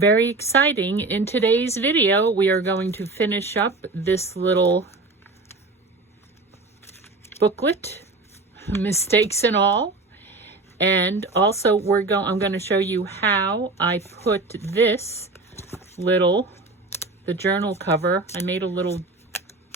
Very exciting. In today's video, we are going to finish up this little booklet, mistakes and all. And also I'm going to show you how I put this the journal cover. I made a little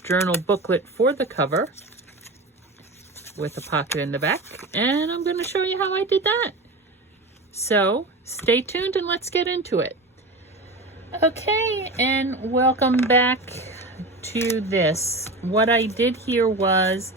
journal booklet for the cover with a pocket in the back, and I'm going to show you how I did that. So stay tuned and let's get into it. Okay, and welcome back to this. What I did here was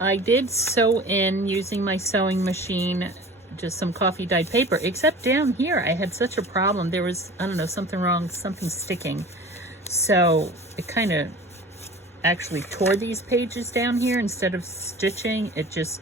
I did sew in using my sewing machine just some coffee dyed paper, except down here I had such a problem. There was, I don't know, something wrong, something sticking. So it kind of actually tore these pages down here instead of stitching. It just,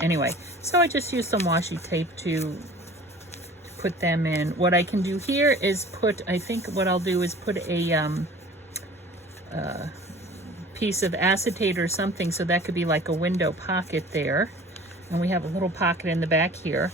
anyway, so I just used some washi tape to put them in. What I can do here is I think what I'll do is put a piece of acetate or something, so that could be like a window pocket there. And we have a little pocket in the back here.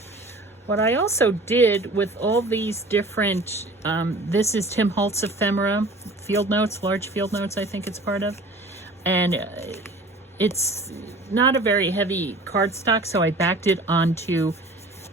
What I also did with all these different, this is Tim Holtz ephemera, field notes, large field notes I think it's part of. And it's not a very heavy cardstock, so I backed it onto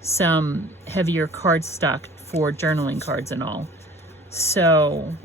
some heavier cardstock for journaling cards and all. So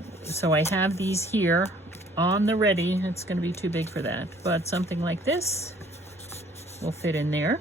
I have these here on the ready. It's going to be too big for that, but something like this will fit in there.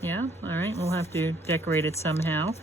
Yeah, all right, we'll have to decorate it somehow.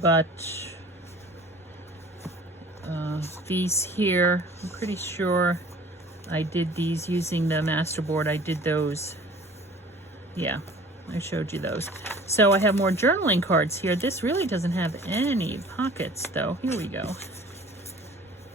But these here, I'm pretty sure I did these using the masterboard. I did those. Yeah, I showed you those. So I have more journaling cards here. This really doesn't have any pockets though. Here we go.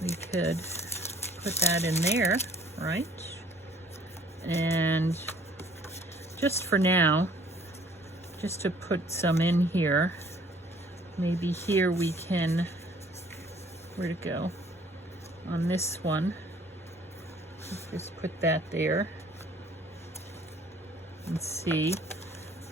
We could put that in there, right? And just for now, just to put some in here, maybe here we can, where'd it go? On this one, just put that there. And see,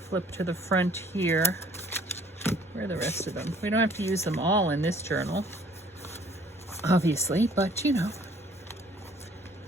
flip to the front here. Where are the rest of them? We don't have to use them all in this journal, obviously, but you know.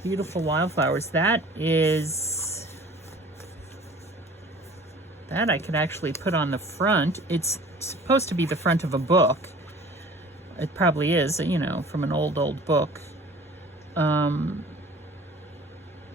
Beautiful wildflowers. That I could actually put on the front. It's supposed to be the front of a book. It probably is, you know, from an old book. And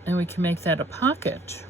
we can make that a pocket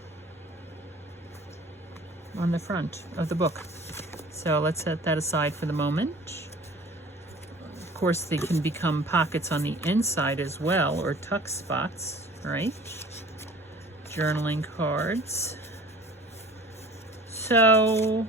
on the front of the book. So let's set that aside for the moment. Of course, they can become pockets on the inside as well, or tuck spots, right? Journaling cards. So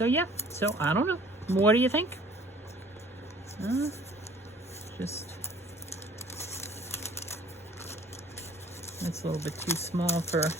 yeah, so I don't know. What do you think? Just, that's a little bit too small for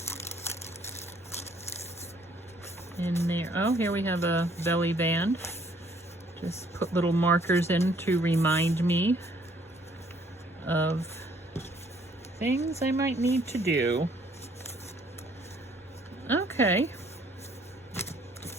in there. Oh, here we have a belly band. Just put little markers in to remind me of things I might need to do. Okay.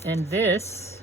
And this,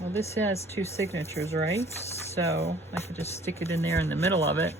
well, this has two signatures, right? So I could just stick it in there in the middle of it,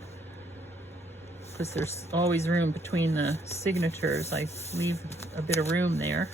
because there's always room between the signatures. I leave a bit of room there.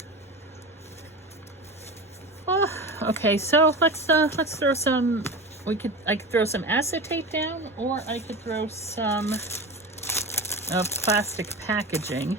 Oh, okay, so let's throw some, I could throw some acetate down, or I could throw some of plastic packaging.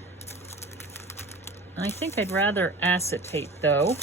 I think I'd rather acetate though.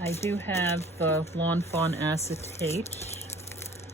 I do have the Lawn Fawn acetate.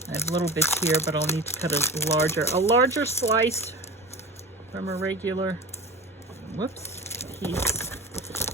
I have a little bit here, but I'll need to cut a larger slice from a regular, whoops, piece.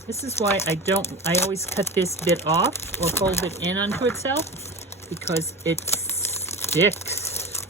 This is why I always cut this bit off or fold it in onto itself, because it sticks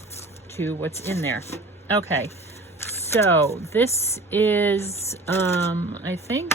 to what's in there. Okay, so this is, I think,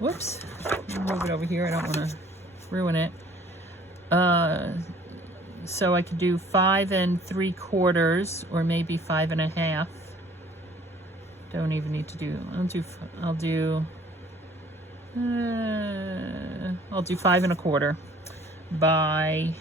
whoops, I'll move it over here. I don't want to ruin it. So I could do 5 3/4 or maybe 5 1/2. Don't even need to do, I'll do I'll do 5 1/4 by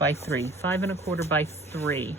3. 5 1/4 by 3.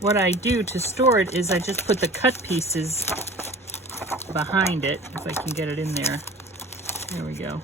What I do to store it is I just put the cut pieces behind it, if I can get it in there. There we go.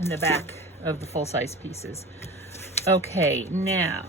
In the back of the full-size pieces. Okay, now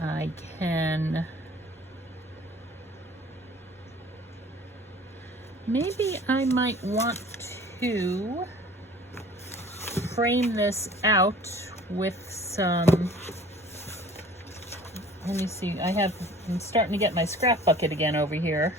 I can, maybe I might want to frame this out with some, let me see, I'm starting to get my scrap bucket again over here.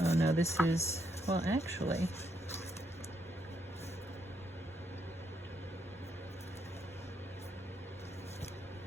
Oh no, this is, well actually,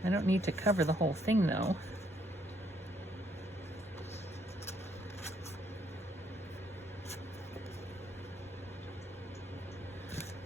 I don't need to cover the whole thing though.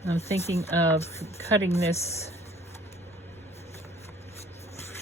I'm thinking of cutting this,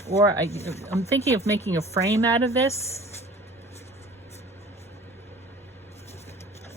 or I'm thinking of making a frame out of this,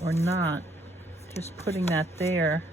or not, just putting that there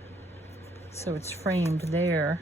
so it's framed there.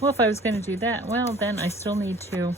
Well, if I was going to do that, well, then I still need to,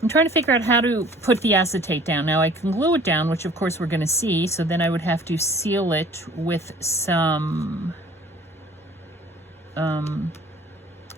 I'm trying to figure out how to put the acetate down. Now I can glue it down, which of course we're going to see, so then I would have to seal it with some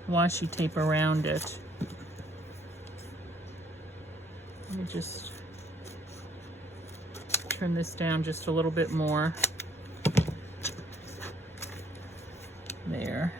washi tape around it. Let me just turn this down just a little bit more. There.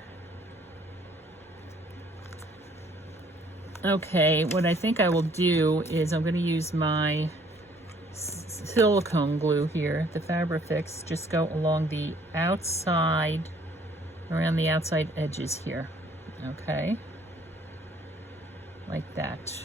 Okay, what I think I will do is I'm going to use my silicone glue here, the Fabrifix, just go along the outside, around the outside edges here, okay? Like that.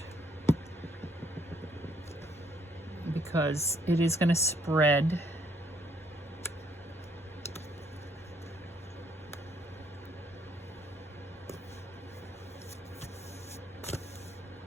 Because it is going to spread.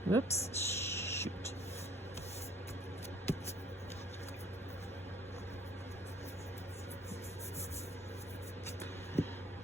Whoops, shoot.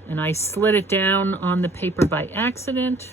And I slid it down on the paper by accident,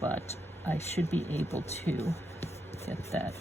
but I should be able to get that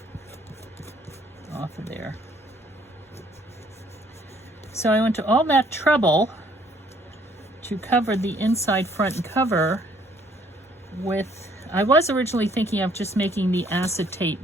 off of there. So I went to all that trouble to cover the inside front cover with, I was originally thinking of just making the acetate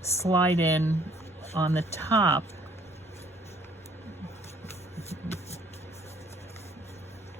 slide in on the top.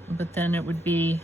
But then it would be,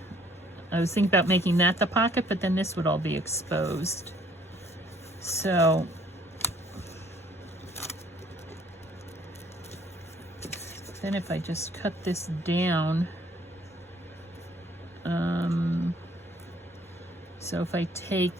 I was thinking about making that the pocket, but then this would all be exposed. So then if I just cut this down, so if I take,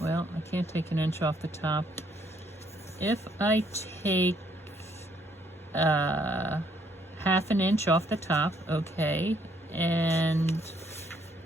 well, I can't take 1 inch off the top. If I take 1/2 inch off the top, okay, and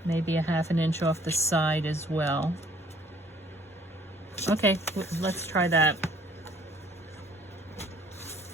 maybe 1/2 inch off the side as well. Okay, let's try that.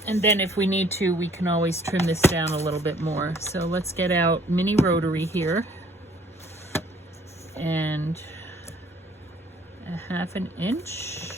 And then if we need to, we can always trim this down a little bit more. So let's get out mini rotary here. And 1/2 inch.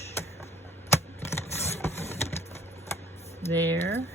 There.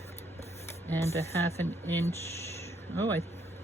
And 1/2 inch. Oh, I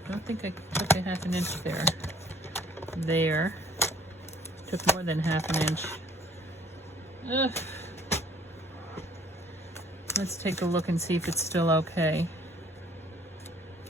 don't think I took 1/2 inch there. There. Took more than 1/2 inch. Ugh. Let's take a look and see if it's still okay.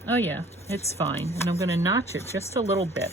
Oh yeah, it's fine. And I'm going to notch it just a little bit.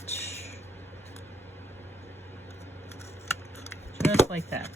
Just like that.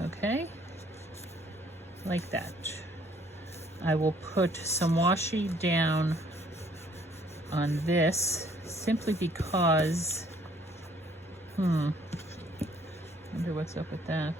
Okay? Like that. I will put some washi down on this simply because, wonder what's up with that.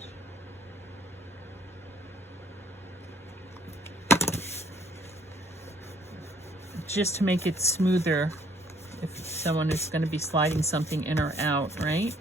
just to make it smoother if someone is going to be sliding something in or out, right?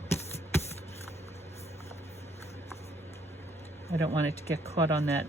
I don't want it to get caught on that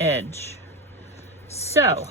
edge. So,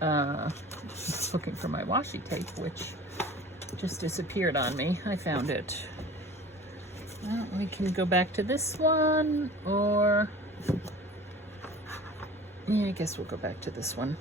looking for my washi tape, which just disappeared on me. I found it. Well, we can go back to this one, or yeah, I guess we'll go back to this one.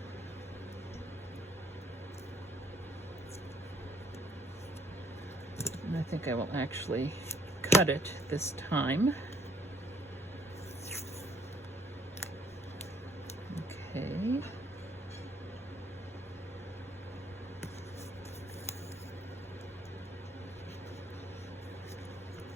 And I think I will actually cut it this time. Okay.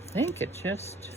I think it just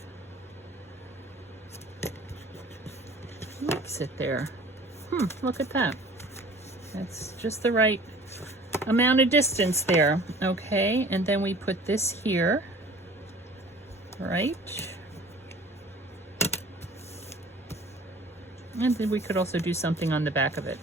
makes it there. Look at that. That's just the right amount of distance there. Okay, and then we put this here, right? And then we could also do something on the back of it.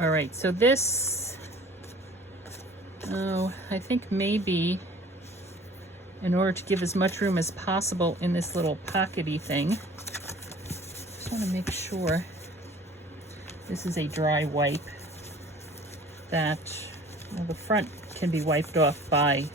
All right, so this, I think maybe in order to give as much room as possible in this little pockety thing, just want to make sure this is a dry wipe, that the front can be wiped off by,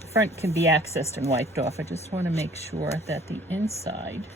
the front can be accessed and wiped off. I just want to make sure that the inside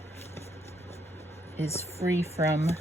is free from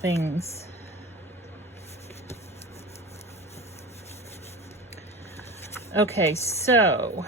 things. Okay, so,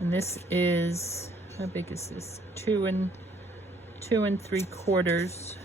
and this is, how big is this? 2 3/4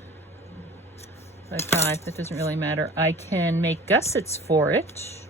by 5. That doesn't really matter. I can make gussets for it.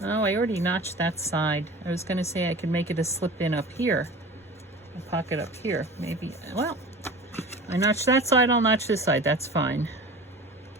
Oh, I already notched that side. I was going to say I could make it a slip in up here, a pocket up here. Maybe, well, I notched that side, I'll notch this side. That's fine.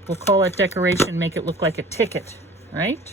We'll call it decoration, make it look like a ticket, right?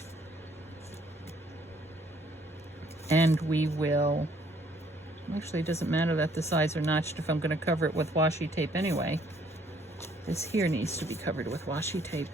And we will, actually it doesn't matter that the sides are notched if I'm going to cover it with washi tape anyway. This here needs to be covered with washi tape.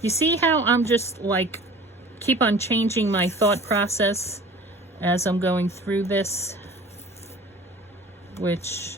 You see how I'm just like, keep on changing my thought process as I'm going through this, which,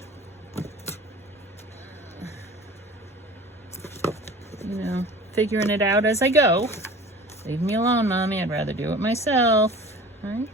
you know, figuring it out as I go. Leave me alone, Mommy. I'd rather do it myself, right?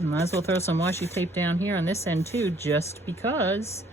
Might as well throw some washi tape down here on this end too, just because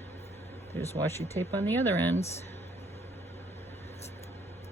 there's washi tape on the other ends.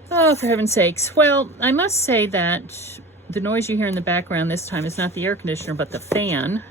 Oh, for heaven's sakes. Well, I must say that the noise you hear in the background this time is not the air conditioner, but the fan.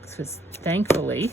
Because thankfully,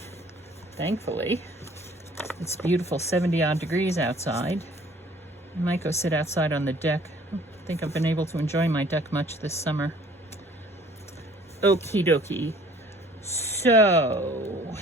it's beautiful 70-odd degrees outside. I might go sit outside on the deck. I don't think I've been able to enjoy my deck much this summer. Okie dokie. So,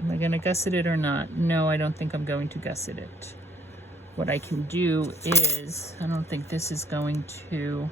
am I going to gusset it or not? No, I don't think I'm going to gusset it. What I can do is, I don't think this is going to,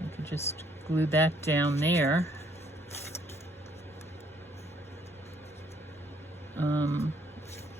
I could just glue that down there.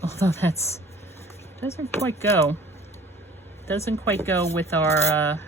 Although that's, doesn't quite go with our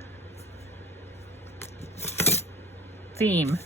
theme.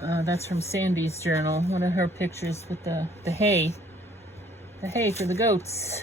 That's from Sandy's journal, one of her pictures with the hay for the goats.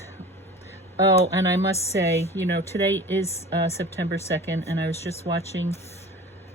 Oh, and I must say, you know, today is September 2nd, and I was just watching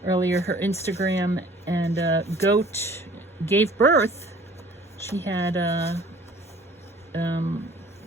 earlier her Instagram, and goat gave birth. She had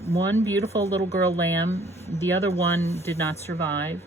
one beautiful little girl lamb. The other one did not survive.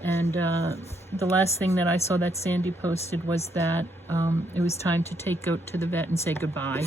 And the last thing that I saw that Sandy posted was that it was time to take Goat to the vet and say goodbye,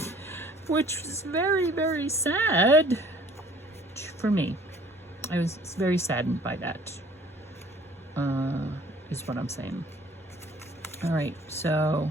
which was very, very sad for me. I was very saddened by that, is what I'm saying. All right, so,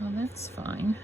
well, that's fine.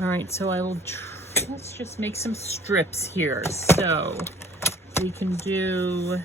All right, so I will, let's just make some strips here. So we can do,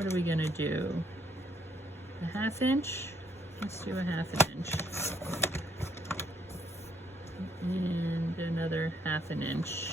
what are we gonna do? A 1/2 inch? Let's do a 1/2 inch. And another 1/2 inch.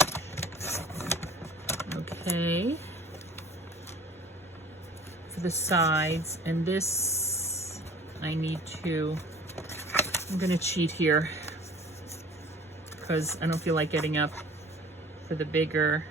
Okay. For the sides, and this I'm gonna cheat here because I don't feel like getting up for the bigger.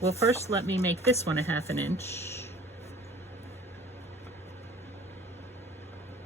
Well, first let me make this one a 1/2 inch.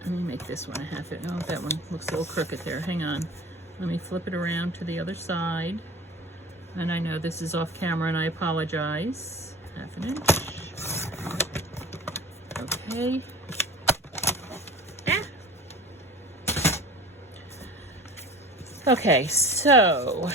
Let me make this one a 1/2 inch. Oh, that one looks a little crooked there. Hang on. Let me flip it around to the other side. And I know this is off camera and I apologize. 1/2 inch. Okay. Okay, so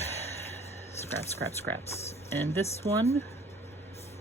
scraps. And this one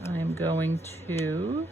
I'm going to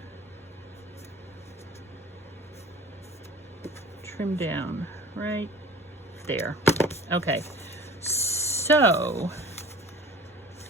trim down right there. Okay, so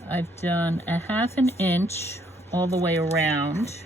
I've done a 1/2 inch all the way around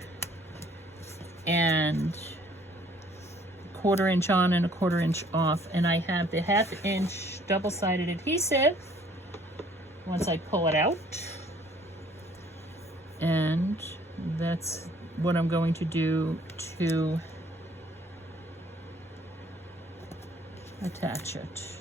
and 1/4 inch on and 1/4 inch off, and I have the 1/2 inch double-sided adhesive once I pull it out, and that's what I'm going to do to attach it.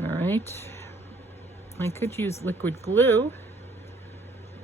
All right, I could use liquid glue,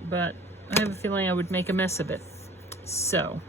but I have a feeling I would make a mess of it. So,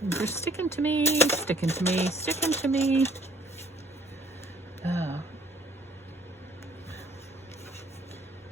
they're sticking to me.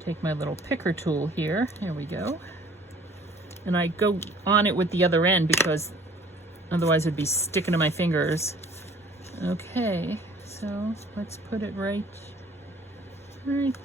Take my little picker tool here. There we go. And I go on it with the other end because otherwise it'd be sticking to my fingers. Okay, so let's put it right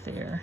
there.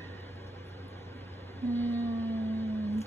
And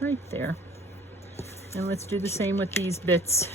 right there. And let's do the same with these bits.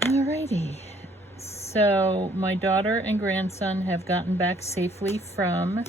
Alrighty. So my daughter and grandson have gotten back safely from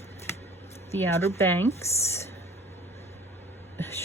the Outer Banks.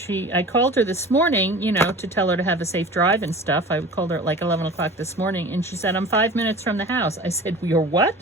I called her this morning, you know, to tell her to have a safe drive and stuff. I called her at like 11 o'clock this morning, and she said, I'm 5 minutes from the house. I said, you're what?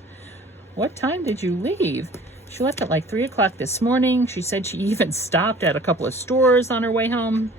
What time did you leave? She left at like 3 o'clock this morning. She said she even stopped at a couple of stores on her way home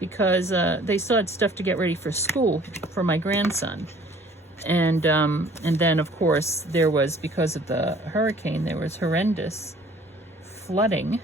because they still had stuff to get ready for school for my grandson. And then, of course, there was, because of the hurricane, there was horrendous flooding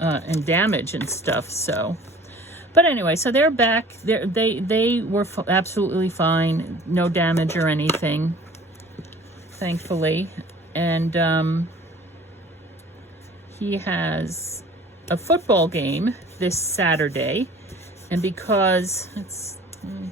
and damage and stuff. So, but anyway, so they're back. They were absolutely fine, no damage or anything, thankfully. And he has a football game this Saturday, and because I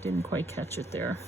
didn't quite catch it there.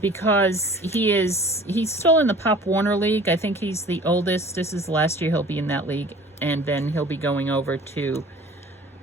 Because he's still in the Pop Warner League. I think he's the oldest. This is the last year he'll be in that league, and then he'll be going over to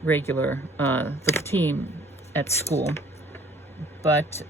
regular the team at school. But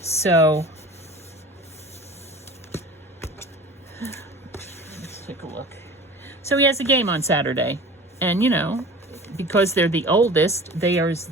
so let's take a look. So he has a game on Saturday, and you know, because they're the oldest, theirs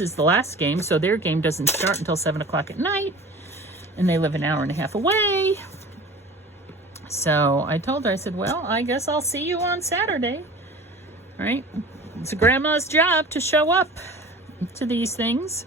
is the last game, so their game doesn't start until 7 o'clock at night, and they live an hour and a half away. So I told her, I said, well, I guess I'll see you on Saturday. All right? It's a grandma's job to show up to these things.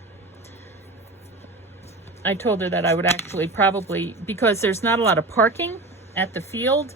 I told her that I would actually probably, because there's not a lot of parking at the field,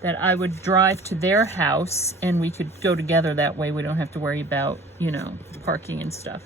that I would drive to their house and we could go together that way. We don't have to worry about, you know, parking and stuff.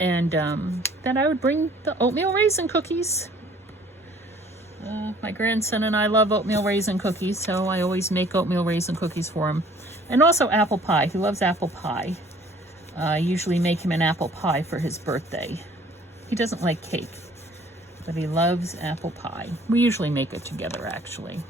And that I would bring the oatmeal raisin cookies. My grandson and I love oatmeal raisin cookies, so I always make oatmeal raisin cookies for him. And also apple pie. He loves apple pie. I usually make him an apple pie for his birthday. He doesn't like cake. but he loves apple pie. We usually make it together, actually.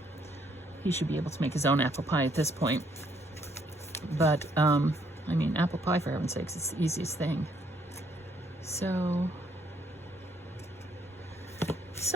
He should be able to make his own apple pie at this point. But, I mean, apple pie, for heaven's sakes, it's the easiest thing. So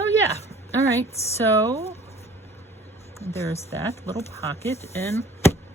yeah. All right, so there's that little pocket, and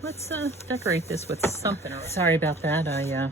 let's decorate this with something. Sorry about that. I'm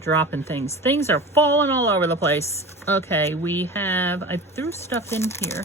dropping things. Things are falling all over the place. Okay, I threw stuff in here.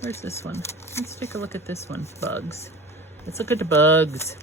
Where's this one? Let's take a look at this one. Bugs. Let's look at the bugs.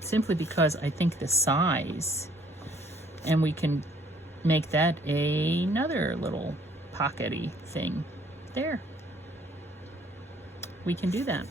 Simply because I think the size, and we can make that another little pockety thing. There. We can do that.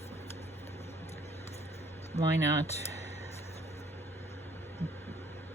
Why not?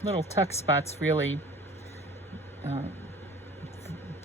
Little tuck spots really,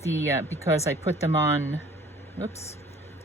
because I put them on, oops,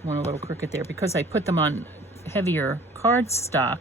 went a little crooked there, because I put them on heavier cardstock,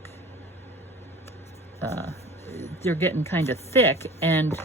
they're getting kind of thick, and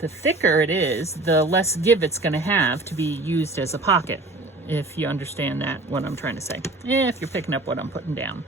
the thicker it is, the less give it's going to have to be used as a pocket, if you understand that, what I'm trying to say, if you're picking up what I'm putting down.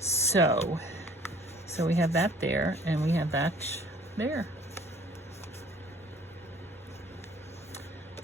So we have that there, and we have that there.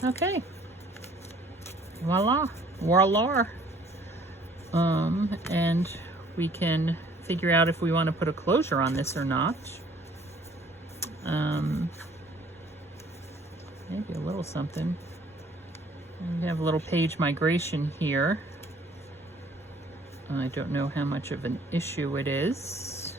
Okay. Voila. Voila. And we can figure out if we want to put a closure on this or not. Maybe a little something. And we have a little page migration here. I don't know how much of an issue it is,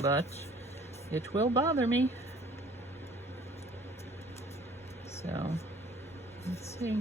but it will bother me. So, let's see.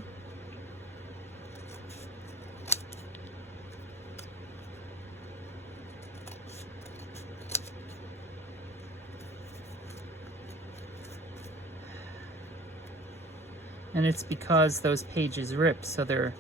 And it's because those pages rip, so they're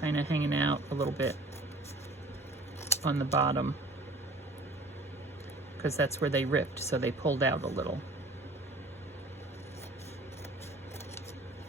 kind of hanging out a little bit on the bottom, because that's where they ripped, so they pulled out a little.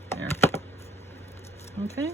There. Okay.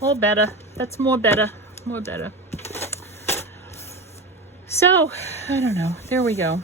All better. That's more better. More better. So, I don't know. There we go.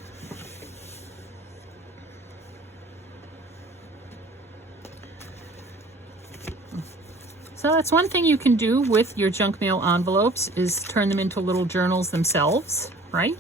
So that's one thing you can do with your junk mail envelopes, is turn them into little journals themselves, right?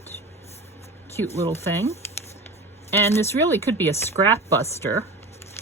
Cute little thing. And this really could be a scrap buster.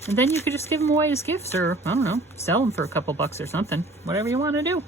And then you could just give them away as gifts, or, I don't know, sell them for a couple bucks or something. Whatever you want to do,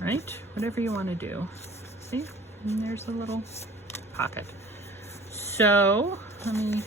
right? Whatever you want to do. See? And there's a little pocket. So, let me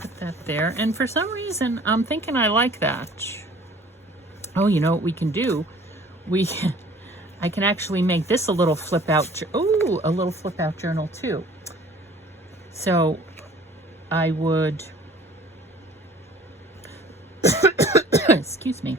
put that there. And for some reason, I'm thinking I like that. Oh, you know what we can do? I can actually make this a little flip out. Oh, a little flip out journal too. So I would, excuse me,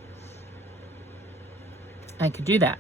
I could do that.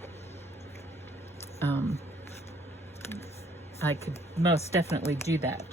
I could most definitely do that.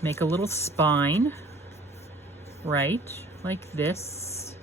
Make a little spine, right, like this.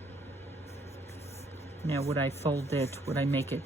Now, would I fold it? Would I make it?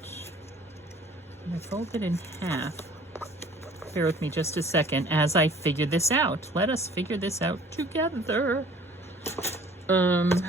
Would I fold it in half? Bear with me just a second as I figure this out. Let us figure this out together. Okay.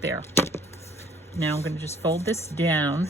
There. Now I'm going to just fold this down.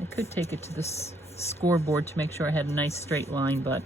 I could take it to the scoreboard to make sure I had a nice straight line, but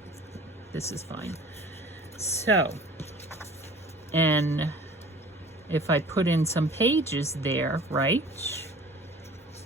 this is fine. So, and if I put in some pages there, right?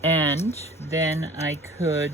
And then I could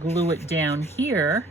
glue it down here.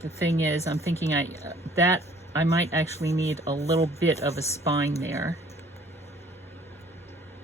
The thing is, I'm thinking I might actually need a little bit of a spine there.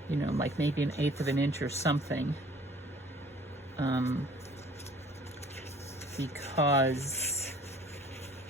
You know, like maybe 1/8 of an inch or something. Because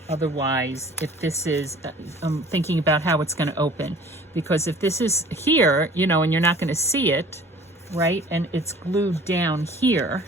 Otherwise, if this is, I'm thinking about how it's going to open. Because if this is here, you know, and you're not going to see it, right? And it's glued down here,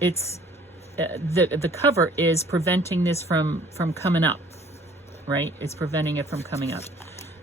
it's, the cover is preventing this from coming up, right? It's preventing it from coming up.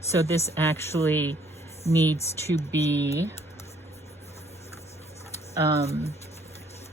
So this actually needs to be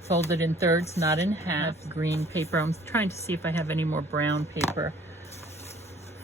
folded in thirds, not in half. Green paper. I'm trying to see if I have any more brown paper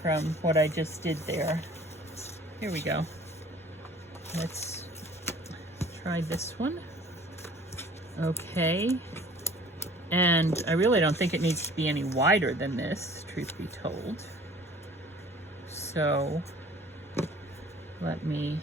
from what I just did there. Here we go. Let's try this one. Okay. And I really don't think it needs to be any wider than this, truth be told. So let me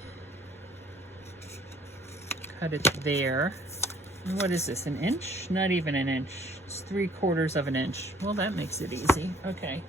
cut it there. And what is this, an inch? Not even an inch. It's 3/4 of an inch. Well, that makes it easy. Okay.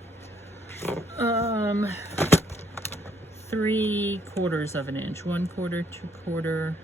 3/4 of an inch. 1/4, 2/4.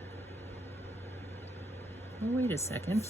Oh, wait a second.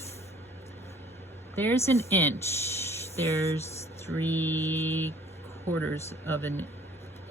There's an inch. There's 3/4 of an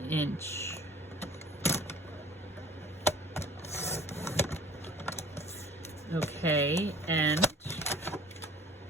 inch. Okay, and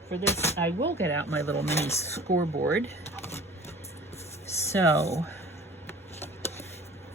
for this, I will get out my little mini scoreboard. So,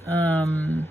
1,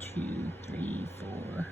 2, 3, 4.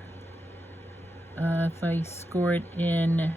If I score it in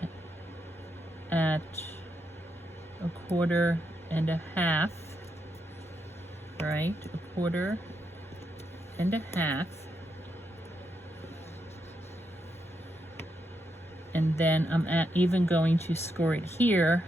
at 1/4 1/2, right? 1/4 1/2. And then I'm even going to score it here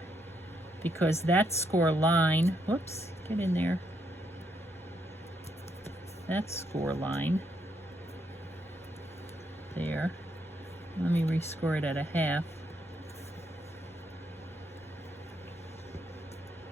because that score line, whoops, get in there. That score line there. Let me rescore it at 1/2.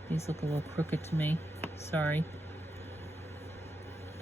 These look a little crooked to me, sorry.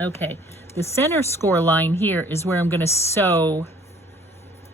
Okay, the center score line here is where I'm going to sew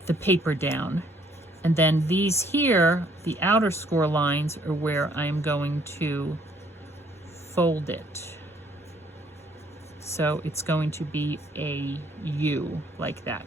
the paper down. And then these here, the outer score lines, are where I'm going to fold it. So it's going to be a U like that.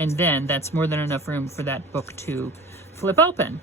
And then that's more than enough room for that book to flip open.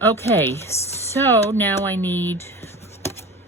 Okay, so now I need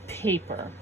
paper.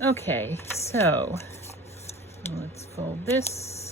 Okay, so let's fold this.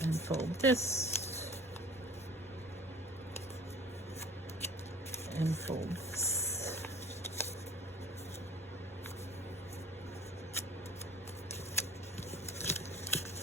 And fold this, and fold this.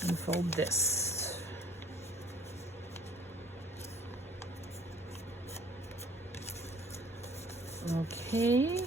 And fold this. Okay.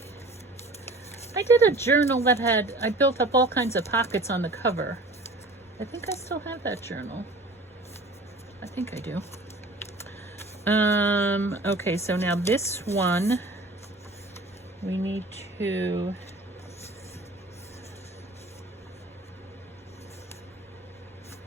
I did a journal that I built up all kinds of pockets on the cover. I think I still have that journal. I think I do. Okay, so now this one, we need to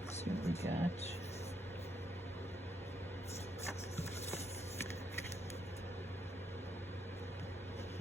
see what we got.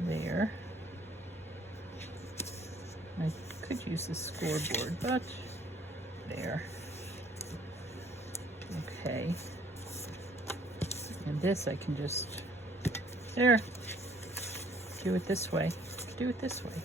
There. I could use the scoreboard, but there. Okay, and this I can just, there, do it this way, do it this way.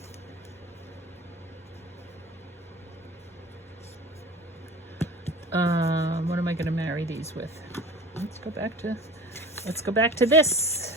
What am I going to marry these with? Let's go back to this.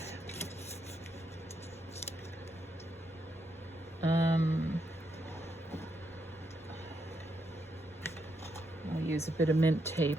I'll use a bit of mint tape.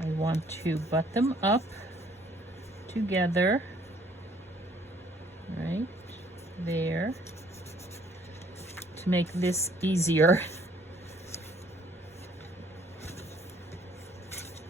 I want to butt them up together, right there, to make this easier.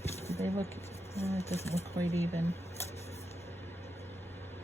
Do they look, oh, it doesn't look quite even,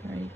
right?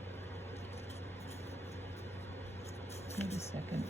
Wait a second.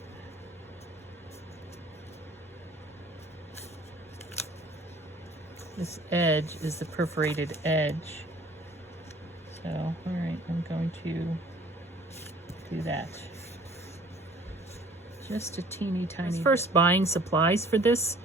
This edge is the perforated edge. So, all right, I'm going to do that. Just a teeny tiny bit. First buying supplies for this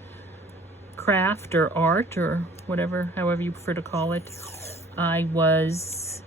craft or art or whatever, however you prefer to call it, I was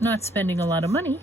not spending a lot of money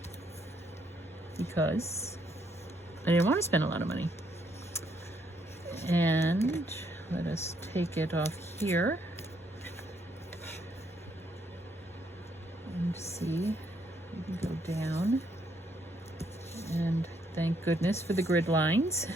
because I didn't want to spend a lot of money. And let us take it off here and see. We can go down, and thank goodness for the grid lines.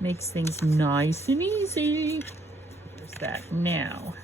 Makes things nice and easy. There's that. Now,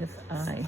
if I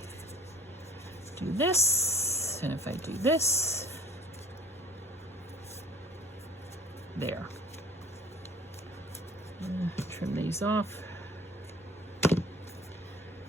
do this, and if I do this, there. Trim these off.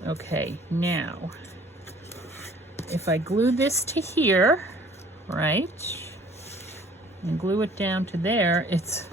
Okay, now, if I glue this to here, right, and glue it down to there, it's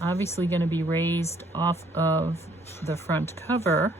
obviously going to be raised off of the front cover,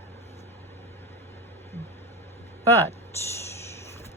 but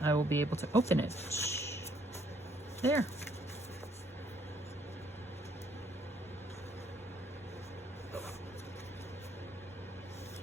I will be able to open it. There.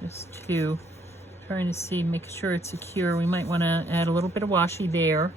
Just to trying to see, make sure it's secure. We might want to add a little bit of washi there,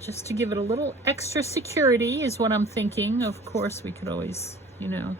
just to give it a little extra security is what I'm thinking. Of course, we could always, you know,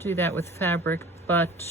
do that with fabric, but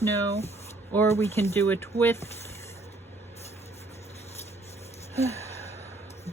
no. Or we can do it with,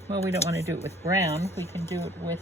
well, we don't want to do it with brown. We can do it with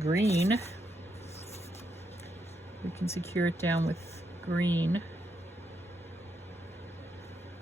green. We can secure it down with green.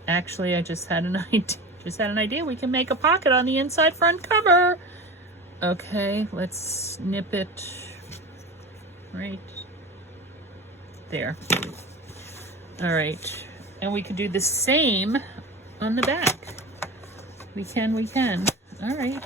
Actually, I just had an idea. We can make a pocket on the inside front cover. Okay, let's snip it right there. All right, and we could do the same on the back. We can. All right.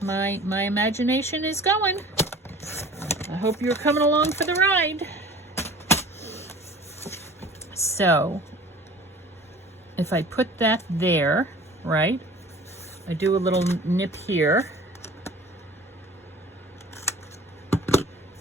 My imagination is going. I hope you're coming along for the ride. So, if I put that there, right, I do a little nip here.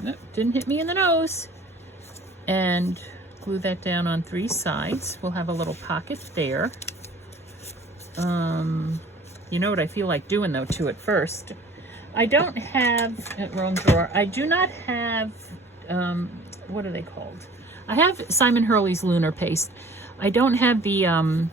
Nope, didn't hit me in the nose. And glue that down on 3 sides. We'll have a little pocket there. You know what I feel like doing though to it first? I don't have, wrong drawer, I do not have, what are they called? I have Simon Hurley's Lunar Paste. I don't have the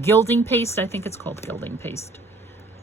gilding paste. I think it's called gilding paste.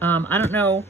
I don't know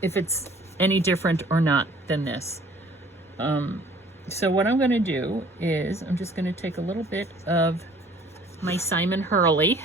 if it's any different or not than this. So what I'm going to do is I'm just going to take a little bit of my Simon Hurley,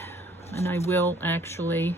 and I will actually,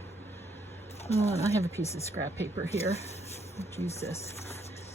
I have a piece of scrap paper here. Let's use this.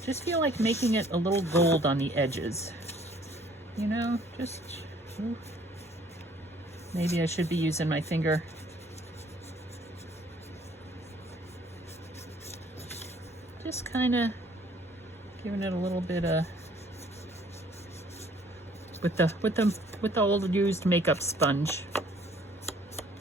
Just feel like making it a little gold on the edges. You know, just, ooh. Maybe I should be using my finger. Just kind of giving it a little bit of, with the old used makeup sponge. I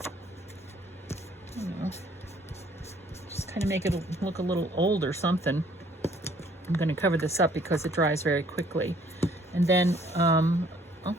don't know. Just kind of make it look a little old or something. I'm going to cover this up because it dries very quickly. And then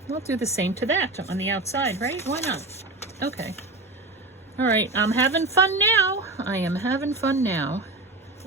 we'll do the same to that on the outside, right? Why not? Okay. All right, I'm having fun now. I am having fun now.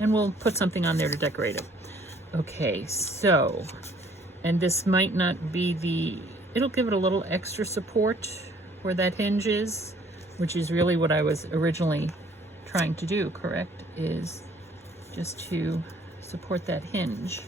And we'll put something on there to decorate it. Okay, so, and this might not be it'll give it a little extra support where that hinge is, which is really what I was originally trying to do, correct? Is just to support that hinge.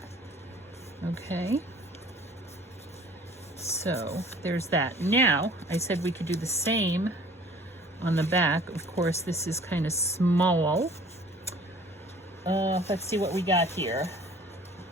Okay. So there's that. Now, I said we could do the same on the back. Of course, this is kind of small. Let's see what we got here.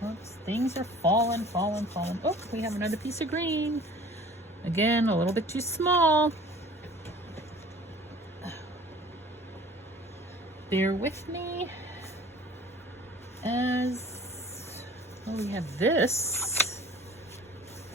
Oops, things are falling. Oh, we have another piece of green. Again, a little bit too small. Bear with me. As well, we have this.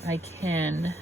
I can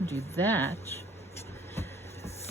can do that.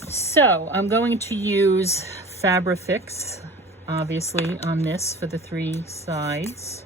So I'm going to use Fabrifix, obviously, on this for the 3 sides.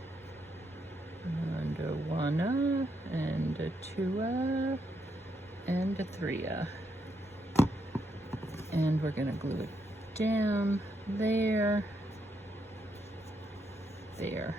And a 1, and a 2, and a 3. And we're going to glue it down there, there.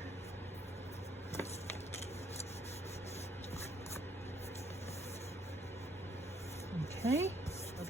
Okay.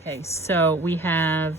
Okay, so we have,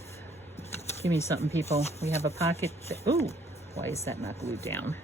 give me something, people. We have a pocket. Ooh, why is that not glued down?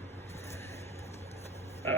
Do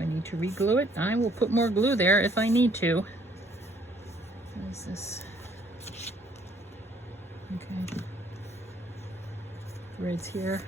I need to re-glue it? I will put more glue there if I need to. What is this? Okay. Threads here.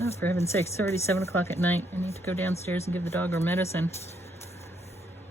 Oh, for heaven's sake, it's already 7 o'clock at night. I need to go downstairs and give the dog her medicine.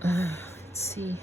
Let's see.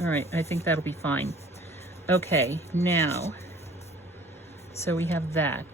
All right, I think that'll be fine. Okay, now, so we have that.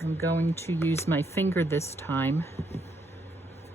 I'm going to use my finger this time,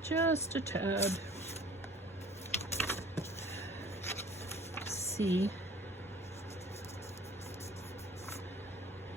just a tad. See.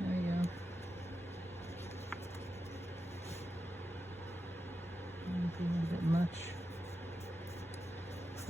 There we go. Maybe a little bit much.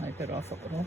Wipe it off a little.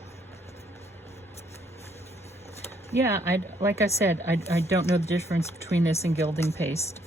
Yeah, like I said, I don't know the difference between this and gilding paste.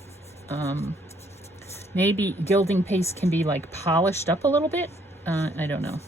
Maybe gilding paste can be like polished up a little bit. I don't know.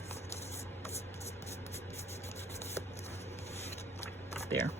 There.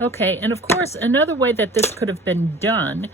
Okay, and of course, another way that this could have been done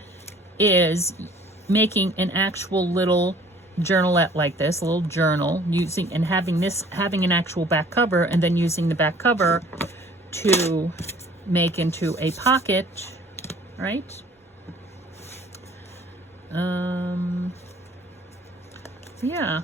is making an actual little journalette like this, a little journal, using and having an actual back cover, and then using the back cover to make into a pocket, right? Yeah.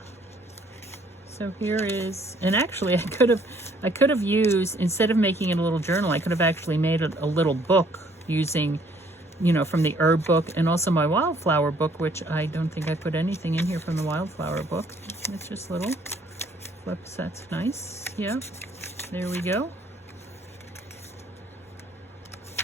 So here is, and actually I could have used, instead of making it a little journal, I could have actually made a little book using, you know, from the herb book and also my wildflower book, which I don't think I put anything in here from the wildflower book. It's just little flips. That's nice. Yeah. There we go.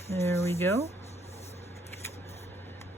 There we go.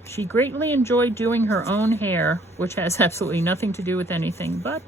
She greatly enjoyed doing her own hair, which has absolutely nothing to do with anything, but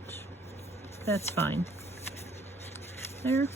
that's fine. There.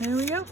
There we go.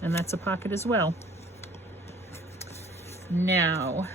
And that's a pocket as well. Now,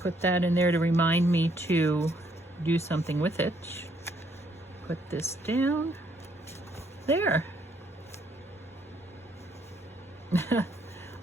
put that in there to remind me to do something with it. Put this down. There.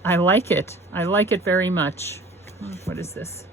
I like it. I like it very much. What is this?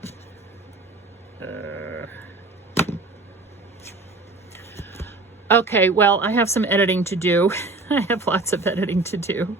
Okay, well, I have some editing to do. I have lots of editing to do.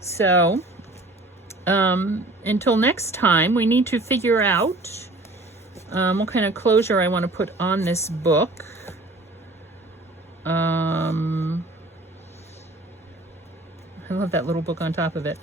So, until next time, we need to figure out what kind of closure I want to put on this book. I love that little book on top of it.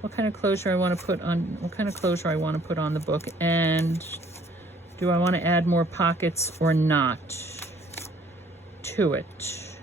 What kind of closure I want to put on, the book, and do I want to add more pockets or not to it?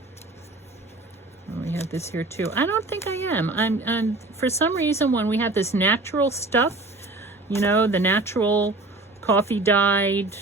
We have this here too. I don't think I am. I'm for some reason, when we have this natural stuff, you know, the natural coffee dyed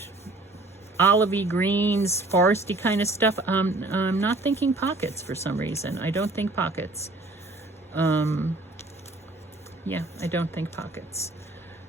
olivey greens, foresty kind of stuff, I'm not thinking pockets for some reason. I don't think pockets. Yeah, I don't think pockets.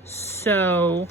So,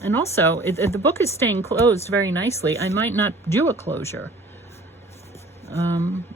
and also, the book is staying closed very nicely. I might not do a closure.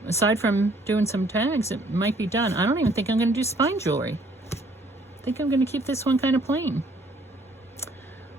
Aside from doing some tags, it might be done. I don't even think I'm going to do spine jewelry. I think I'm going to keep this one kind of plain.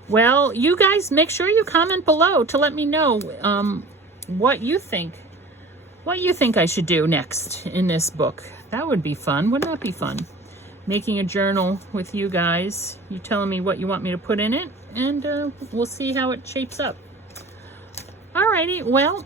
Well, you guys, make sure you comment below to let me know what you think I should do next in this book. That would be fun. Wouldn't that be fun? Making a journal with you guys. You telling me what you want me to put in it, and we'll see how it shapes up. Alrighty, well,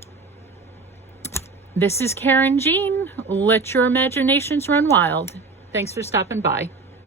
This is Karynjean. Let your imaginations run wild. Thanks for stopping by.